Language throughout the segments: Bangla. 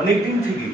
অনেকদিন থেকে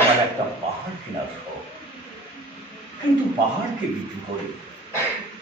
আমার একটা পাহাড় কেনার শখ, কিন্তু পাহাড়কে বিক্রি করে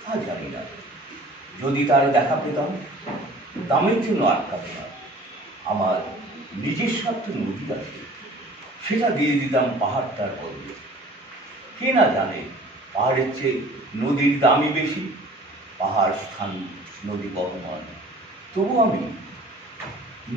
তা জানি না। যদি তার দেখা পেতাম, দামের জন্য আটকাবে না। আমার নিজস্ব একটা নদী আছে, সেটা দিয়ে দিতাম পাহাড়টার বদলে। কে না জানে পাহাড়ের চেয়ে নদীর দামই বেশি। পাহাড় স্থান, নদী বহমান। তবু আমি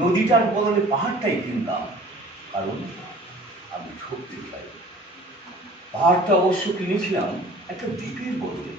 নদীটার বদলে পাহাড়টাই কিনতাম, কারণ আমি শক্তি চাই। পাহাড়টা অবশ্য কিনেছিলাম একটা দ্বীপের বদলে।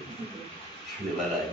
ছেলেবেলায়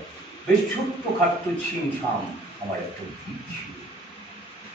বেশ ছোট্ট খাট্ট ছিমছাম আমার একটা দ্বীপ ছিল,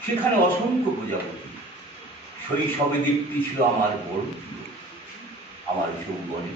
সেখানে অসংখ্য প্রজাপতি। শৈশবে দ্বীপটি ছিল আমার বড় প্রিয়। আমার যৌবনে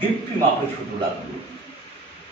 দ্বীপটি মাপে ছোট লাগলো।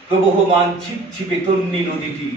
প্রবহমান ছিপছিপে তন্নি নদীটি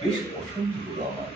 বেশ পছন্দ হলো আমার।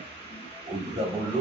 বন্ধুরা বলল,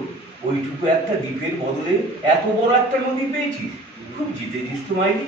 ওইটুকু একটা দ্বীপের বদলে এত বড় একটা নদী পেয়েছিস, খুব জিতেছিস তো মাইরি।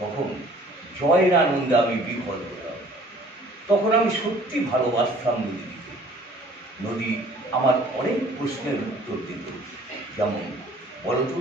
তখন জয়ের আনন্দে আমি বিফল হলাম। তখন আমি সত্যি ভালোবাসতাম নদীটিকে। নদী আমার অনেক প্রশ্নের উত্তর দিত, যেমন, বলতো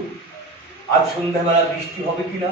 আজ সন্ধ্যাবেলা বৃষ্টি হবে কিনা।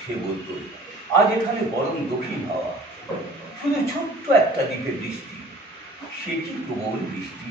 সে বলতো, আজ এখানে গরম দক্ষিণ হাওয়া। শুধু ছোট্ট একটা দ্বীপের বৃষ্টি, সে কি প্রবল বৃষ্টি,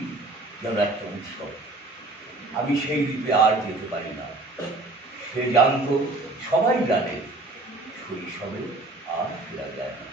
যেন একটা উৎসব। আমি সেই দ্বীপে আর যেতে পারি না। সে জানত, সবাই জানে, শৈশবে আর ফেরা যায় না।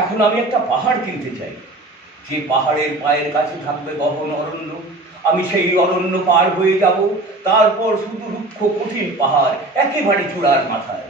এখন আমি একটা পাহাড় কিনতে চাই, যে পাহাড়ের পায়ের কাছে থাকবে গহন অরণ্য। আমি সেই অরণ্য পার হয়ে যাব, তারপর শুধু রুক্ষ কঠিন পাহাড় একেবারে চূড়ার মাথায়।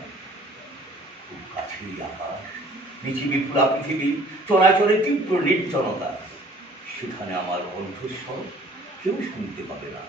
খুব কাছেই আকাশ, পৃথিবী খোলা পৃথিবী, চলাচলে তীব্র নির্জনতা। সেখানে আমার কণ্ঠস্বর কেউ শুনতে পাবে না।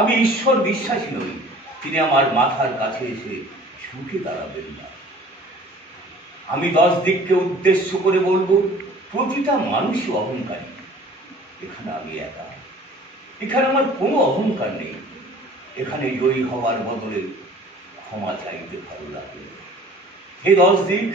আমি ঈশ্বর বিশ্বাসী নই, তিনি আমার মাথার কাছে এসে ঝুঁকে দাঁড়াবেন না। আমি 10 দিককে উদ্দেশ্য করে বলবো, প্রতিটা মানুষই অহংকারী। এখানে আমি একা, এখানে আমার কোনো অহংকার নেই। এখানে জয়ী হওয়ার বদলে ক্ষমা চাইতে ভালো লাগে। হে 10 দিক,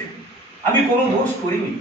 আমি কোনো দোষ করিনি,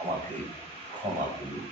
আমাকে ক্ষমা করুন।